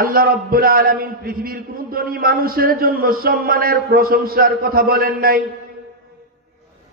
আল্লাহ রাব্বুল আলামিন পৃথিবীর কোন ধনী মানুষের জন্য সম্মানের প্রশংসার কথা বলেন নাই।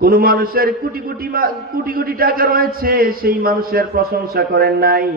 কোন মানুষের কোটি কোটি টাকা রয়েছে, সেই মানুষের প্রশংসা করেন নাই।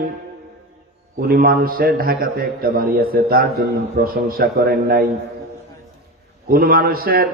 কোন মানুষের ঢাকাতে একটা বাড়ি আছে, তার জন্য প্রশংসা করেন নাই। কোন মানুষের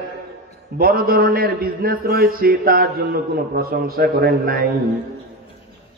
বড় ধরনের বিজনেস রয়েছে, তার জন্য কোনো প্রশংসা করেন নাই।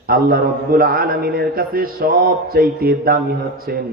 আল্লাহ রাব্বুল আলামিনের কাছে সবচাইতে দামি হচ্ছেন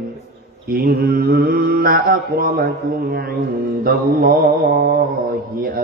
ইন্না আকরামাকুম ইনদাল্লাহি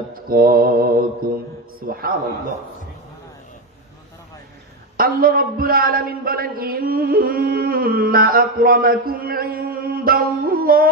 আতকাকুম। সুবহানাল্লাহ। আল্লাহ রাব্বুল আলামিন বলেন ইন্না আকরামাকুম ইনদাল্লাহ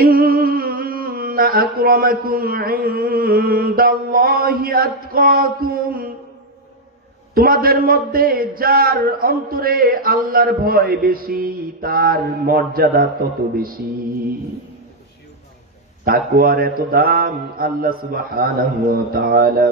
ইন্না আকরামাকুম ইনদাল্লাহি আতকাকুম। তোমাদের মধ্যে যার অন্তরে আল্লাহর ভয় বেশি, তার মর্যাদা তত বেশি। তাকওয়ার এত দাম আল্লাহ সুবহানাহু ওয়া তাআলা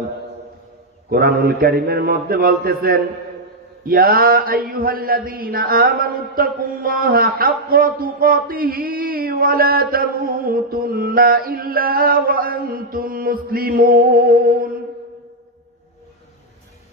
কোরআনুল কারীমের মধ্যে বলতেছেন, ইয়া আইয়ুহাল্লাযীনা আমানুত্তাকুল্লাহা হাক্কা তুকাতিহি ওয়া লা তামুতুন্না ইল্লা ওয়া আনতুম মুসলিমুন।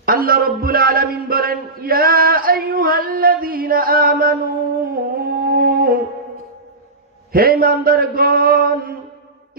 আল্লাহ রাব্বুল আলামিন বলেন, ইয়া আইয়ুহাল্লাযীনা আমানু, হে ইমানদারগণ,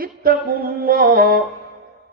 ইত্তাকুল্লাহ,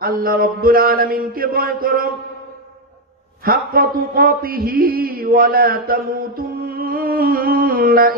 আল্লাহ রাব্বুল আলামিনকে ভয় করো, হাক্কা তুকাতিহি ওয়া লা তামুতুন্না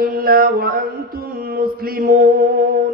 ইল্লা ওয়া আনতুম মুসলিমুন।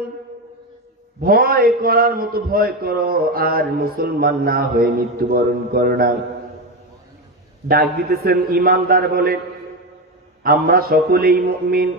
ভয় করার মতো ভয় করো, আর মুসলমান না হয়ে মৃত্যুবরণ করো না। ডাক দিতেছেন ইমানদার বলে। আমরা সকলেই মুমিন।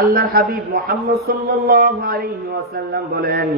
আল্লাহর হাবিব মুহাম্মদ সাল্লাল্লাহু আলাইহি ওয়াসাল্লাম বলেন,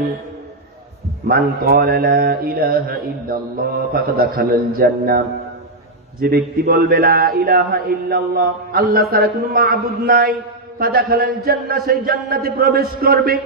মান ক্বালা লা ইলাহা ইল্লাল্লাহ ফাকাদ দাখালাল জান্নাহ। যে ব্যক্তি বলবে লা ইলাহা ইল্লাল্লাহ, আল্লাহ ছাড়া কোনো মাবুদ নাই, ফাদাখালাল জান্নাহ, সেই জান্নাতে প্রবেশ করবে।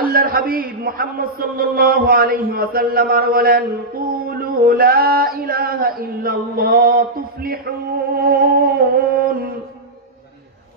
আল্লাহর হাবিব মুহাম্মদ সাল্লাল্লাহু আলাইহি ওয়াসাল্লাম আর বলেন, কুলু লা ইলাহা ইল্লাল্লাহ তুফলিহুন।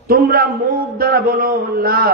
তোমরা মুখ দ্বারা বলো লা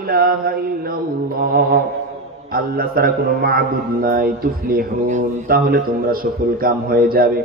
ইলাহা ইল্লাল্লাহ, আল্লাহ ছাড়া কোনো মাবুদ নাই, তুফলিহুন, তাহলে তোমরা সফল কাম হয়ে যাবে।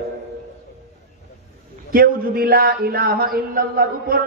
কেউ যদি লা ইলাহা ইল্লাল্লাহর উপর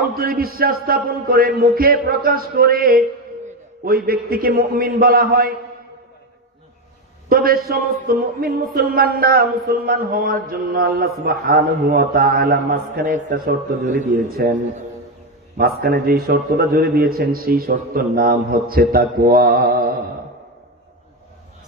অন্তরে বিশ্বাস স্থাপন করে, মুখে প্রকাশ করে, ওই ব্যক্তিকে মুমিন বলা হয়। তবে সমস্ত মুমিন মুসলমান না। মুসলমান হওয়ার জন্য আল্লাহ সুবহানাহু ওয়া তাআলা মাঝখানে একটা শর্ত জুড়ে দিয়েছেন। মাঝখানে যেই শর্তটা জুড়ে দিয়েছেন, সেই শর্তর নাম হচ্ছে তাকওয়া।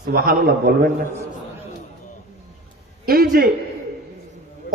সুবহানাল্লাহ বলবেন না? এই যে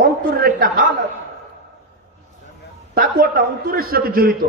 অন্তরের একটা হালত, তাকওয়াটা অন্তরের সাথে জড়িত।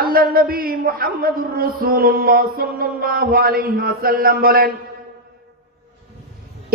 আল্লাহর নবী মুহাম্মদুর রাসূলুল্লাহ সাল্লাল্লাহু আলাইহি ওয়াসাল্লাম বলেন,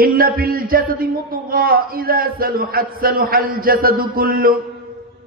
ইন্না ফিল জাসাদি মুদগা ইযা সালুহাত সালুহাল জাসাদু কুল্লু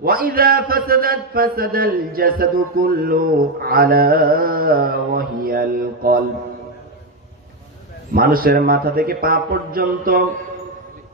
ওয়া ইযা ফাসাদাত ফাসাদাল জাসাদু কুল্লু আলা ওয়া হিয়াল কলব। মানুষের মাথা থেকে পা পর্যন্ত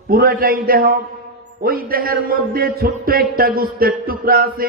পুরোটাই দেহ। ওই দেহের মধ্যে ছোট্ট একটা গোশতের টুকরা আছে।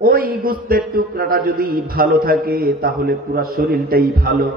ওই গোশতের টুকরাটা যদি ভালো থাকে, তাহলে পুরো শরীরটাই ভালো।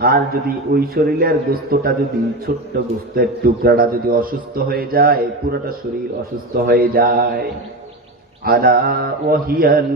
আর যদি ওই শরীরের গোশতটা যদি, ছোট্ট গোশতের টুকরাটা যদি অসুস্থ হয়ে যায়, পুরোটা শরীর অসুস্থ হয়ে যায়। আলা ওয়া হিয়াল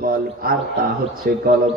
কলব, আর তা হচ্ছে কলব।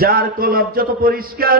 যার কলব যত পরিষ্কার,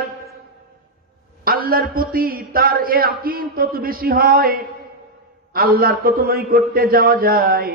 আল্লাহর প্রতি তার ইয়াকিন তত বেশি হয়, আল্লাহর তত নৈকট্যে যাওয়া যায়।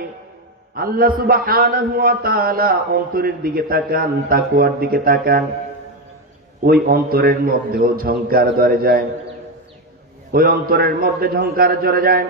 আল্লাহ সুবহানাহু ওয়া তাআলা অন্তরের দিকে তাকান, তাকওয়ার দিকে তাকান। ওই অন্তরের মধ্যেও ঝংকার ধরে যায়, ওই অন্তরের মধ্যে ঝংকার জ্বরে যায়।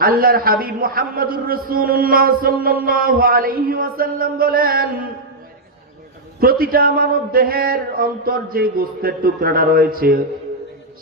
আল্লাহর হাবিব মুহাম্মদুর রাসূলুল্লাহ সাল্লাল্লাহু আলাইহি ওয়াসাল্লাম বলেন, প্রতিটা মানব দেহের অন্তর যে গোশতের টুকরাটা রয়েছে,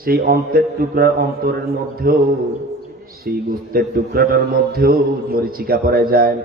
সেই অন্তরের মধ্যেও, সেই গোশতের টুকরাটার মধ্যেও মরিচিকা পড়ে যায়।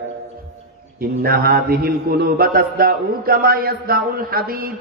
ইন্না হাযিহিল কুলুবা তাসদাউ কামা ইয়াসদাউল হাদীদ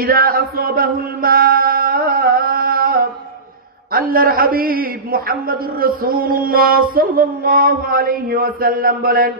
ইযা আসাবাহুল মা। আল্লাহর হাবিব মুহাম্মদুর রাসূলুল্লাহ সাল্লাল্লাহু আলাইহি ওয়াসাল্লাম বলেন,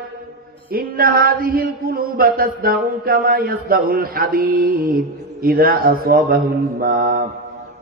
ইন্না হাযিহিল কুলুবা তাসদাউ কামা ইয়াসদাউল হাদীদ ইযা আসাবাহুল মা।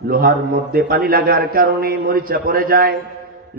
লোহার মধ্যে পানি লাগার কারণে মরিচা পড়ে যায়,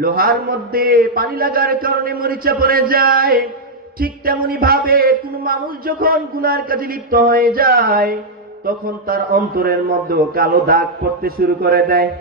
লোহার মধ্যে পানি লাগার কারণে মরিচা পড়ে যায়। ঠিক তেমনি ভাবে কোন মানুষ যখন গুনার কাজে লিপ্ত হয়ে যায়, তখন তার অন্তরের মধ্যে কালো দাগ পড়তে শুরু করে দেয়।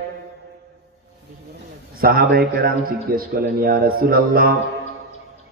সাহাবায়ে কেরাম জিজ্ঞেস করলেন, ইয়া রাসূলুল্লাহ,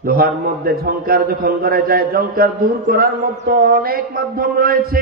লোহার মধ্যে ঝংকার যখন ধরে যায়, ঝংকার দূর করার মতো অনেক মাধ্যম রয়েছে।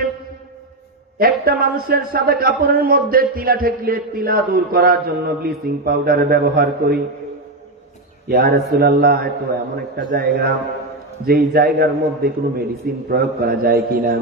একটা মানুষের সাদা কাপড়ের মধ্যে তিলা ঠেকলে তিলা দূর করার জন্য ব্লিচিং পাউডার ব্যবহার করি। ইয়া রাসূলুল্লাহ, এত এমন একটা জায়গা, যেই জায়গার মধ্যে কোনো মেডিসিন প্রয়োগ করা যায় কিনা?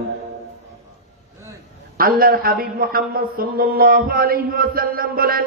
আল্লাহর হাবিব মুহাম্মদ সাল্লাল্লাহু আলাইহি ওয়াসাল্লাম বলেন,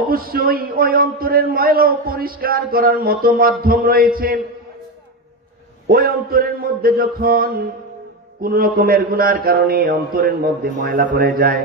অবশ্যই ওই অন্তরের ময়লা পরিষ্কার করার মতো মাধ্যম রয়েছে। ওই অন্তরের মধ্যে যখন কোন রকমের গুনার কারণে অন্তরের মধ্যে ময়লা পড়ে যায়,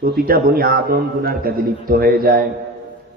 প্রতিটা বনি আদম গুনার কাজে লিপ্ত হয়ে যায়।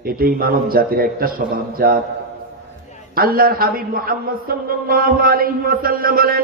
এটাই মানব জাতির একটা স্বভাবজাত। আল্লাহর হাবিব মুহাম্মদ সাল্লাল্লাহু আলাইহি ওয়াসাল্লাম বলেন,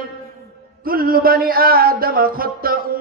কুল্লু বানি আদম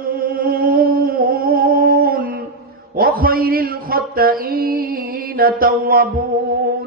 খাত্তাউন ওয়া খায়রুল খাত্তাইনা তাওয়াবুন।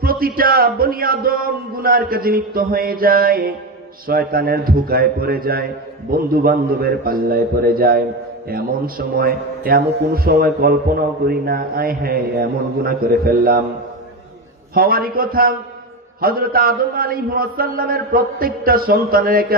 প্রতিটা বনি আদম গুনার কাজে লিপ্ত হয়ে যায়, শয়তানের ধোঁকায় পড়ে যায়, বন্ধু বান্ধবের পাল্লায় পড়ে যায়। এমন সময়, এমন কোন সময় কল্পনাও করি না, আয় হ্যাঁ এমন গুনাহ করে ফেললাম। হওয়ারই কথা। হযরত আদম আলাইহিস সালামের প্রত্যেকটা সন্তানের এক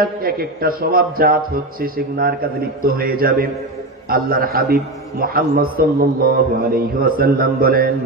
একটা স্বভাবজাত হচ্ছে সে গুনার কাজে লিপ্ত হয়ে যাবে। আল্লাহর হাবিব মুহাম্মদ সাল্লাল্লাহু আলাইহি ওয়াসাল্লাম বলেন,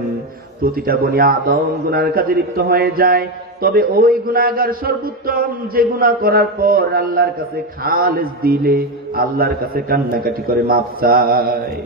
প্রতিটা বনি আদম গুনার কাজে লিপ্ত হয়ে যায়, তবে ওই গুনাহগার সর্বোত্তম যে গুনাহ করার পর আল্লাহর কাছে খালেস দিলে আল্লাহর কাছে কান্নাকাটি করে মাফ চায়।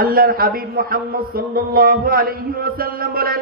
আল্লাহর হাবিব মুহাম্মদ সাল্লাল্লাহু আলাইহি ওয়াসাল্লাম বলেন,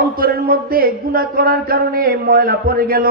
অন্তরের মধ্যে গুনাহ করার কারণে ময়লা পড়ে গেল,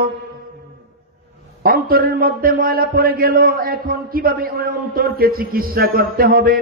অন্তরের মধ্যে ময়লা পড়ে গেল। এখন কিভাবে ওই অন্তরকে চিকিৎসা করতে হবে,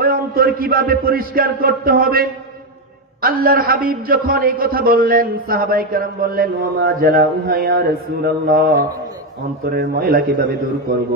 ওই অন্তর কিভাবে পরিষ্কার করতে হবে? আল্লাহর হাবিব যখন এই কথা বললেন, সাহাবায়ে কেরাম বললেন, ওয়া মা জালাউহা ইয়া রাসূলুল্লাহ, অন্তরের ময়লা কিভাবে দূর করব?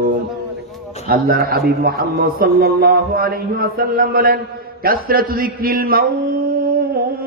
আল্লাহর হাবিব মুহাম্মদ সাল্লাল্লাহু আলাইহি ওয়াসাল্লাম বলেন, কাসরাতু যিকরিল মাউত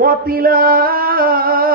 ওয়া তিলাওয়াতিল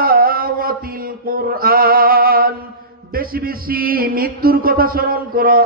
কুরআন। বেশি বেশি মৃত্যুর কথা স্মরণ করো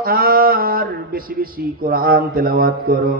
আর বেশি বেশি কোরআন তেলাওয়াত করো।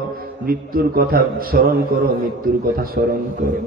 মৃত্যুর কথা স্মরণ করো, মৃত্যুর কথা স্মরণ করো।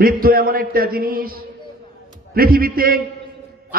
মৃত্যু এমন একটা জিনিস, পৃথিবীতে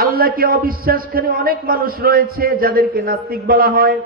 আল্লাহকে অবিশ্বাসকারী অনেক মানুষ রয়েছে যাদেরকে নাস্তিক বলা হয়।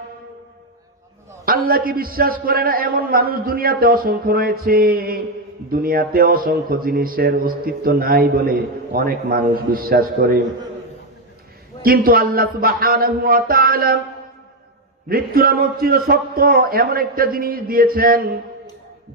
আল্লাহকে বিশ্বাস করে না এমন মানুষ দুনিয়াতে অসংখ্য রয়েছে। দুনিয়াতে অসংখ্য জিনিসের অস্তিত্ব নাই বলে অনেক মানুষ বিশ্বাস করে, কিন্তু আল্লাহ সুবহানাহু ওয়া তাআলা মৃত্যু নামক চিরসত্য এমন একটা জিনিস দিয়েছেন,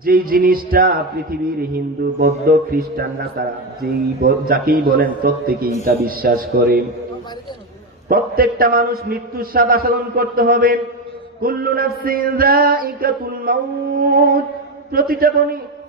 যেই জিনিসটা পৃথিবীর হিন্দু, বৌদ্ধ, খ্রিস্টানরা তারা যাকেই বলেন প্রত্যেকেই তা বিশ্বাস করে। প্রত্যেকটা মানুষ মৃত্যুর স্বাদ আস্বাদন করতে হবে। কুল্লু নাফসিন যায়িকাতুল মাউত।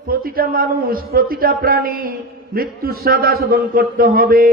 প্রতিটা মানুষ, প্রতিটা প্রাণী মৃত্যুর স্বাদ আস্বাদন করতে হবে।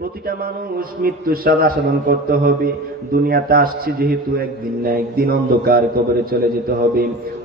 প্রতিটা মানুষ মৃত্যুর স্বাদ আস্বাদন করতে হবে। দুনিয়াতে আসছে যেহেতু একদিন না একদিন অন্ধকার কবরে চলে যেতে হবে।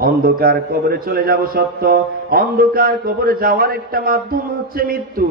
অন্ধকার কবরে চলে যাব সত্য, অন্ধকার কবরে যাওয়ার একটা মাধ্যম হচ্ছে মৃত্যু।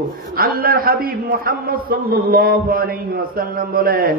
আল্লাহর হাবিব মুহাম্মদ সাল্লাল্লাহু আলাইহি ওয়াসাল্লাম বলেন,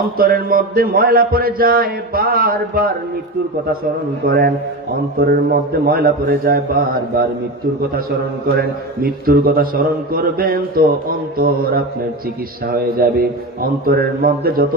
অন্তরের মধ্যে ময়লা পড়ে যায়, বারবার মৃত্যুর কথা স্মরণ করেন। অন্তরের মধ্যে ময়লা পড়ে যায়, বারবার মৃত্যুর কথা স্মরণ করেন। মৃত্যুর কথা স্মরণ করবেন তো অন্তর আপনার চিকিৎসা হয়ে যাবে। অন্তরের মধ্যে যত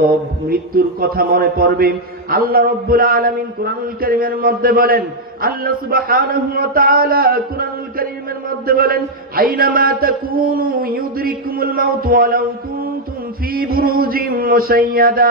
মৃত্যুর কথা মনে পড়বে, আল্লাহ রাব্বুল আলামিন কুরআনুল কারীমের মধ্যে বলেন, আল্লাহ সুবহানাহু ওয়া তাআলা কুরআনুল কারীমের মধ্যে বলেন, আইনামা তাকুনু ইউদরিকুমুল মাউত ওয়ালাউ কুনতুম ফি বুরুজিন মুশাইয়াদা।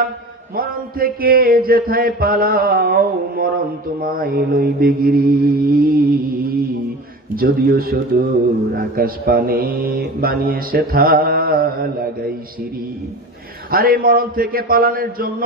মরণ থেকে যেথায় পালাও মরণ তোমায় লইবে গিরি, যদিও সুদূর আকাশ পানে বানিয়ে সেথা লাগাই সিঁড়ি। আর এই মরণ থেকে পালানোর জন্য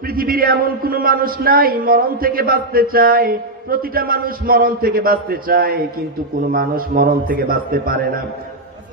পৃথিবীর এমন কোন মানুষ নাই মরণ থেকে বাঁচতে চায়। প্রতিটা মানুষ মরণ থেকে বাঁচতে চায়, কিন্তু কোন মানুষ মরণ থেকে বাঁচতে পারে না।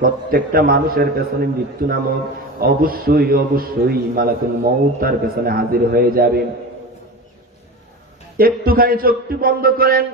প্রত্যেকটা মানুষের পেছনে মৃত্যু নামক অবশ্যই অবশ্যই মালাকুল মউত তার পেছনে হাজির হয়ে যাবে। একটুখানি চোখটি বন্ধ করেন,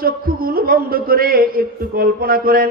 চক্ষুগুলো বন্ধ করে একটু কল্পনা করেন,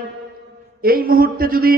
এই মুহূর্তে যদি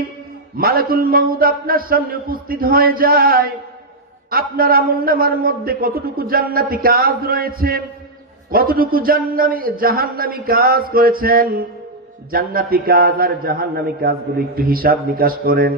মালাকুল মউত আপনার সামনে উপস্থিত হয়ে যায়, আপনার আমলনামার মধ্যে কতটুকু জান্নাতি কাজ রয়েছে, কতটুকু জাহান্নামী কাজ করেছেন। জান্নাতি কাজ আর জাহান্নামী কাজগুলো একটু হিসাব নিকাশ করেন।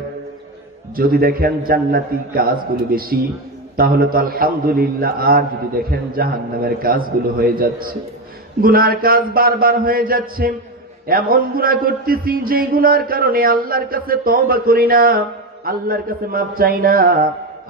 যদি দেখেন জান্নাতি কাজগুলো বেশি, তাহলে তো আলহামদুলিল্লাহ। আর যদি দেখেন জাহান্নামের কাজগুলো হয়ে যাচ্ছে, গুনার কাজ বারবার হয়ে যাচ্ছে, এমন গুনাহ করতেছি যে গুনার কারণে আল্লাহর কাছে তওবা করি না, আল্লাহর কাছে মাপ চাই না,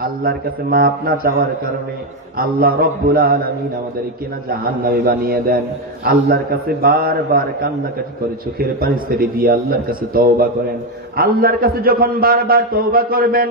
আল্লাহর কাছে মাপ না চাওয়ার কারণে আল্লাহ রব্বুল আলামিন আমাদেরকে না জাহান্নামী বানিয়ে দেন। আল্লাহর কাছে বারবার কান্নাকাটি করে চোখের পানি ছেড়ে দিয়ে আল্লাহর কাছে তওবা করেন। আল্লাহর কাছে যখন বারবার তওবা করবেন,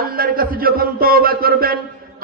আল্লাহর কাছে যখন তওবা করবেন,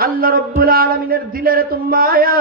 আল্লাহ রব্বুল আলামিনের দিলের এত মায়া,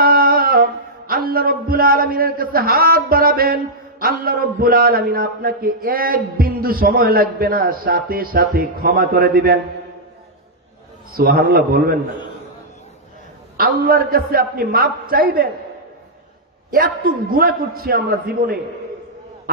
আল্লাহ রব্বুল আলামিনের কাছে হাত বাড়াবেন, আল্লাহ রব্বুল আলামিন আপনাকে এক বিন্দু সময় লাগবে না, সাথে সাথে ক্ষমা করে দিবেন। সুবহানাল্লাহ বলবেন না? আল্লাহর কাছে আপনি মাপ চাইবেন। এত গুনাহ করছি আমরা জীবনে,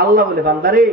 আল্লাহ বলে বান্দারে,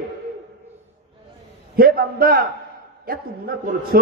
হে বান্দা এত গুনাহ করেছো,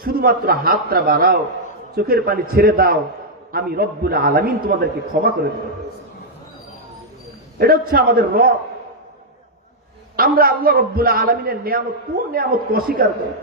শুধুমাত্র হাতটা বাড়াও, চোখের পানি ছেড়ে দাও, আমি রব্বুল আলামিন তোমাদেরকে ক্ষমা করে দেব। এটা হচ্ছে আমাদের রব। আমরা আল্লাহ রব্বুল আলামিনের নিয়ামত, কোন নিয়ামত অস্বীকার করি?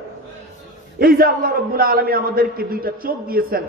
এই যে আল্লাহ রব্বুল আলামিন আমাদেরকে দুইটা চোখ দিয়েছেন,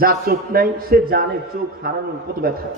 যার চোখ নাই সে জানে চোখ হারানোর কত ব্যথা।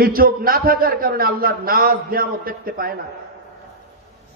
এই চোখ না থাকার কারণে আল্লাহর নাজ নিয়ামত দেখতে পায় না।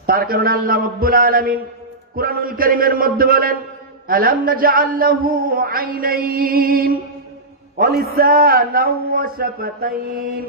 তার কারণে আল্লাহ রব্বুল আলামিন কুরআনুল কারীমের মধ্যে বলেন, আলাম নাজআল লাহু আইনাইন ওয়া লিসানান ওয়া শাফাতাইন,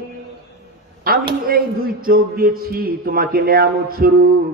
আমি এই দুই চোখ দিয়েছি তোমাকে নিয়ামত স্বরূপ,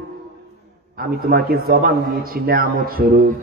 আমি তোমাকে জবান দিয়েছি নিয়ামত স্বরূপ।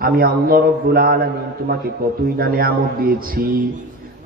আমি আল্লাহ রব্বুল আলামিন তোমাকে কতই না নিয়ামত দিয়েছি,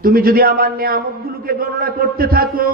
তুমি যদি আমার নিয়ামত গুলোকে গণনা করতে থাকো,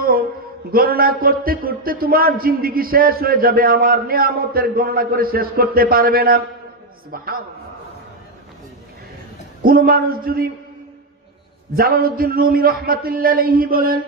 গণনা করতে করতে তোমার জিন্দেগি শেষ হয়ে যাবে, আমার নিয়ামতের গণনা করে শেষ করতে পারবে না। সুবহানাল্লাহ। কোন মানুষ যদি, জালালউদ্দিন রুমি রাহমাতুল্লাহি আলাইহি বলেন,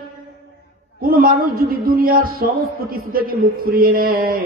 কোন মানুষ যদি দুনিয়ার সমস্ত কিছু থেকে মুখ ফিরিয়ে নেয়,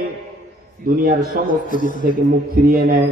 দুনিয়ার সমস্ত কিছু থেকে মুখ ফিরিয়ে নেয়,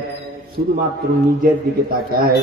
শুধুমাত্র নিজের দিকে তাকায়,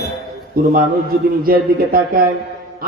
কোন মানুষ যদি নিজের দিকে তাকায়,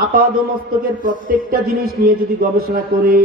আপাদ মস্তকের প্রত্যেকটা জিনিস নিয়ে যদি গবেষণা করে,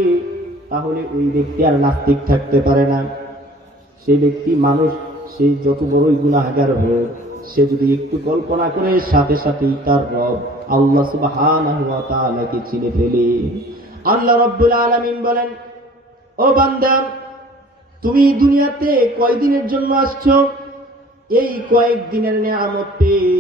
তাহলে ওই ব্যক্তি আর নাস্তিক থাকতে পারে না। সেই ব্যক্তি, মানুষ, সে যত বড়ই গুনাহগার হোক, সে যদি একটু কল্পনা করে, সাথে সাথেই তার রব আল্লাহ সুবহানাহু ওয়া তাআলাকে চিনে ফেলে। আল্লাহ রব্বুল আলামিন বলেন, ও বান্দা, তুমি দুনিয়াতে কয়দিনের জন্য আসছো? এই কয়েকদিনের নিয়ামত পেয়ে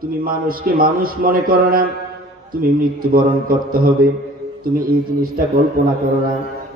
তুমি মানুষকে মানুষ মনে করো না, তুমি মৃত্যুবরণ করতে হবে, তুমি এই জিনিসটা কল্পনা করো না।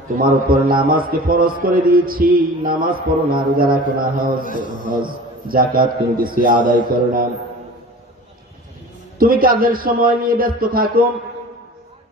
তোমার উপর নামাজকে ফরজ করে দিয়েছি, নামাজ পড়ো না, রোজা রাখো না, হজ যাকাত কোনো কিছু আদায় করো না। তুমি কাজের সময় নিয়ে ব্যস্ত থাকো,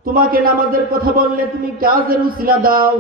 তোমাকে নামাজের কথা বললে তুমি কাজের উসিলা দাও।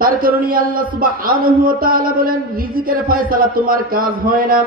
তার কারণে আল্লাহ সুবহানাহু ওয়া তাআলা বলেন, রিজিকের ফয়সালা তোমার কাজ হয় না।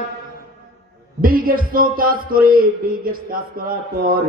বিল গেটস কাজ করে, বিল গেটস কাজ করার পর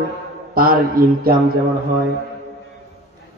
তার ইনকাম যেমন হয়,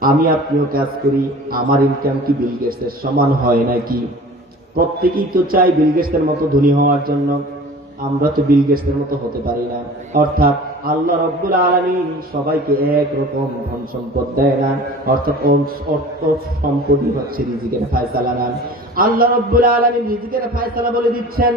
আমি আপনিও কাজ করি, আমার ইনকাম কি বিল গেটসের সমান হয় নাকি? প্রত্যেকেই তো চাই বিল গেটসের মতো ধনী হওয়ার জন্য, আমরা তো বিল গেটসের মতো হতে পারি না। অর্থাৎ আল্লাহ রব্বুল আলামিন সবাইকে একরকম ধন সম্পদ দেয় না, অর্থাৎ অর্থ সম্পদই হচ্ছে রিজিকের ফয়সালা না। আল্লাহ রব্বুল আলামিন রিজিকের ফয়সালা বলে দিচ্ছেন,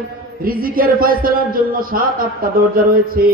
রিজিকের ফয়সালার জন্য 7-8টা দরজা রয়েছে।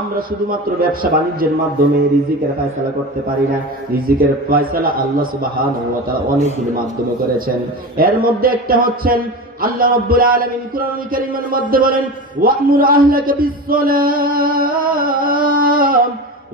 আমরা শুধুমাত্র ব্যবসা বাণিজ্যের মাধ্যমে রিজিকের ফয়সালা করতে পারি না। রিজিকের ফয়সালা আল্লাহ সুবহানাহু ওয়া তাআলা অনেকগুলো মাধ্যমে করেছেন। এর মধ্যে একটা হচ্ছেন, আল্লাহ রাব্বুল আলামিন কুরআনুল কারীমের মধ্যে বলেন, ওয়া'মুর আহলাকা বিস-সালাহ,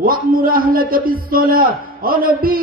ওয়া'মুর আহলাকা বিস-সালাহ। ও নবী,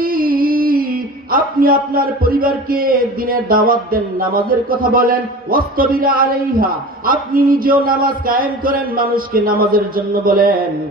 আপনি আপনার পরিবারকে দিনের দাওয়াত দেন, নামাজের কথা বলেন, ওয়াস্তাবিরা আলাইহা, আপনি নিজেও নামাজ কায়েম করেন, মানুষকে নামাজের জন্য বলেন।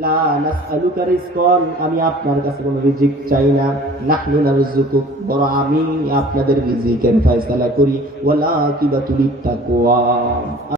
লা নাসআলুকা রিজকান, আমি আপনার কাছে কোনো রিজিক চাই না, নাহনু নারযুকুক, বড় আমি আপনাদের রিজিকের ফয়সালা করি, ওয়ালা কিবাতুলিত তাকওয়া।